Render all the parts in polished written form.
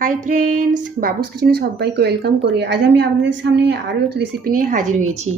Hi friends, বাবুস কিচেনে সবাইকে welcome করে আজ আমি আপনাদের সামনে আরও একটি রেসিপি নিয়ে হাজির হয়েছি।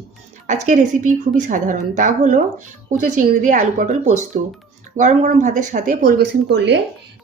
আজকের রেসিপি খুবই সাধারণ, তা হলো কুচো চিংড়ি দিয়ে আলু পটল পোস্ত। গরম গরম ভাতের সাথে পরিবেশন করলে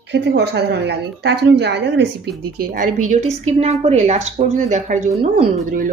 খেতে অসাধারণ লাগে। তা চলুন যাওয়া যাক রেসিপির দিকে, আর ভিডিওটি স্কিপ না করে লাস্ট পর্যন্ত দেখার জন্য অনুরোধ রইল।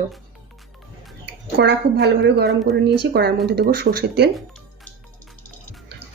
কড়া খুব ভালোভাবে গরম করে নিয়েছি। কড়ার মধ্যে দেবো সর্ষের তেল,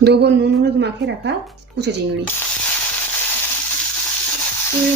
দেবো নুন হলুদ মাখিয়ে রাখা কুচো চিংড়ি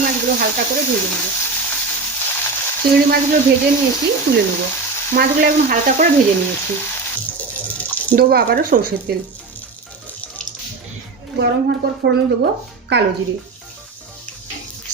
মাছগুলো হালকা করে ভেজে নেব। চিংড়ি মাছগুলো ভেজে নিয়েছি, তুলে নেব। মাছগুলো একদম হালকা করে ভেজে নিয়েছি। দেবো আবারও সর্ষের তেল। গরম হওয়ার পর ফোড়নে দেবো কালো জিরে,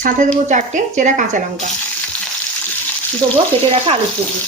সাথে দেবো 4টে চেরা কাঁচা লঙ্কা, দেবো কেটে রাখা আলু টুকরো।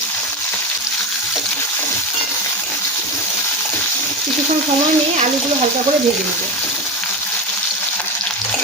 কিছুক্ষণ সময় নিয়ে আলুগুলো হালকা করে ভেজে নেব।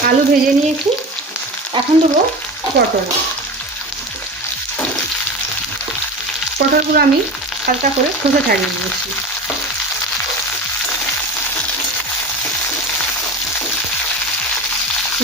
আলু ভেজে নিয়েছি, এখন দেবো পটল। পটলগুলো আমি হালকা করে খোসা ছাড়িয়ে নিয়েছি।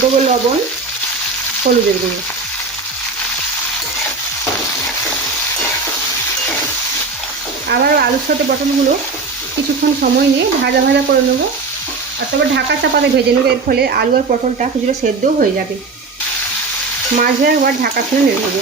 দেবো লবণ, হলুদের গুঁড়ো। আবারও আলুর সাথে পটলগুলো কিছুক্ষণ সময় নিয়ে ভাজা ভাজা করে নেব, আর তবে ঢাকা চাপাতে ভেজে নেবে। এর ফলে আলু আর পটলটা কিছুটা সেদ্ধও হয়ে যাবে। মাঝে একবার ঢাকা খুলে নেড়ে নেব।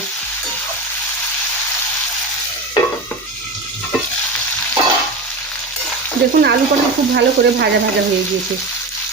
দেখুন, আলু পটল খুব ভালো করে ভাজা ভাজা হয়ে গিয়েছে,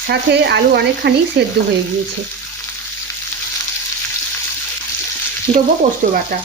সাথে আলু অনেকখানি সেদ্ধ হয়ে গিয়েছে। দেবো পোস্ত বাটা,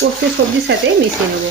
পোস্ত সবজির সাথে মিশিয়ে নেব।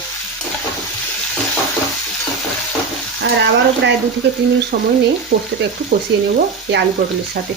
আর আবারও প্রায় 2 থেকে 3 মিনিট সময় নিয়ে পোস্তটা একটু কষিয়ে নেব এই আলু পটলের সাথে।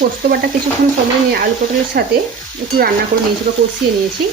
পোস্ত বাটা কিছুক্ষণ সময় নিয়ে আলু পটলের সাথে একটু রান্না করে নিয়েছি বা কষিয়ে নিয়েছি।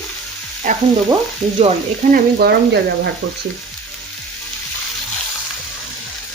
এখন দেবো জল। এখানে আমি গরম জল ব্যবহার করছি।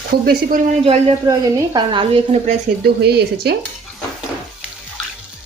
খুব বেশি পরিমাণে জল দেওয়ার প্রয়োজন নেই, কারণ আলু এখানে প্রায় সেদ্ধ হয়ে এসেছে,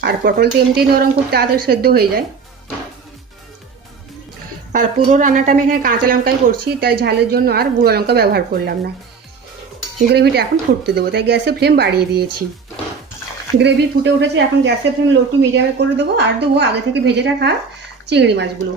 আর পটল তো এমনিতেই নরম, খুব তাড়াতাড়ি সেদ্ধ হয়ে যায়। আর পুরো রান্নাটা আমি এখানে কাঁচা লঙ্কাই করছি, তাই ঝালের জন্য আর গুঁড়ো লঙ্কা ব্যবহার করলাম না। গ্রেভিটা এখন ফুটতে দেবো, তাই গ্যাসের ফ্লেম বাড়িয়ে দিয়েছি। গ্রেভি ফুটে উঠেছে, এখন গ্যাসের ফ্লেম লো টু মিডিয়ামে করে দেবো। আর দেবো আগে থেকে ভেজে রাখা চিংড়ি মাছগুলো।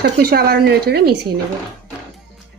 সব কিছু আবার নেড়ে চেড়ে মিশিয়ে নেব।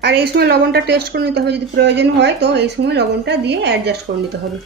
আর এই সময় লবণটা টেস্ট করে নিতে হবে, যদি প্রয়োজন হয় তো এই সময় লবণটা দিয়ে অ্যাডজাস্ট করে নিতে হবে।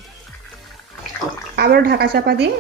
আবার ঢাকা চাপা দিয়ে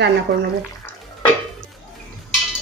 রান্না করে নেব।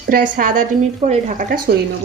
প্রায় 7-8 মিনিট পরে ঢাকাটা সরিয়ে নেব।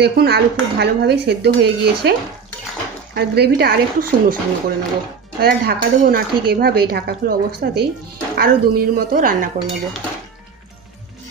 দেখুন, আলু খুব ভালোভাবে সেদ্ধ হয়ে গিয়েছে, আর গ্রেভিটা আর একটু শুকনো শুকনো করে নেব। তাই আর ঢাকা দেবো না, ঠিক এভাবেই ঢাকা খোলা অবস্থাতেই আরও 2 মিনিট মতো রান্না করে নেব।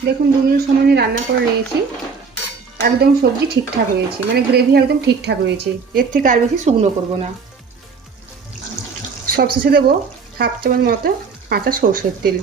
দেখুন, 2 মিনিট সময় নিয়ে রান্না করে নিয়েছি। একদম সবজি ঠিকঠাক হয়েছে, মানে গ্রেভি একদম ঠিকঠাক হয়েছে। এর থেকে আর বেশি শুকনো করব না। সবশেষে দেবো 1/2 চামচ মতো কাঁচা সর্ষের তেল।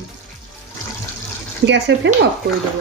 গ্যাসের ফ্লেম অফ করে দেবো।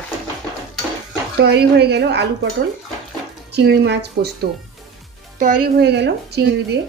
তৈরি হয়ে গেল আলু পটল চিংড়ি মাছ পোস্ত। তৈরি হয়ে গেল চিংড়ি দিয়ে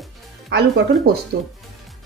আলু পটল পোস্ত।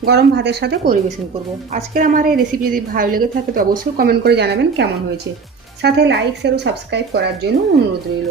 গরম ভাতের সাথে পরিবেশন করব। আজকের আমার এই রেসিপি যদি ভালো লেগে থাকে তো অবশ্যই কমেন্ট করে জানাবেন কেমন হয়েছে। সাথে লাইক, শেয়ার ও সাবস্ক্রাইব করার জন্য অনুরোধ রইল।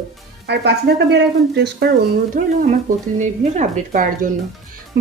আর পাশে থাকা বেল আইকন প্রেস করার অনুরোধ রইল আমার প্রতিদিনের ভিডিওটা আপডেট পাওয়ার জন্য।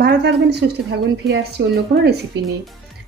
ভালো থাকবেন, সুস্থ থাকবেন। ফিরে আসছি অন্য কোনো রেসিপি নিয়ে।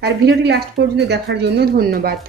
আর ভিডিওটি লাস্ট পর্যন্ত দেখার জন্য ধন্যবাদ।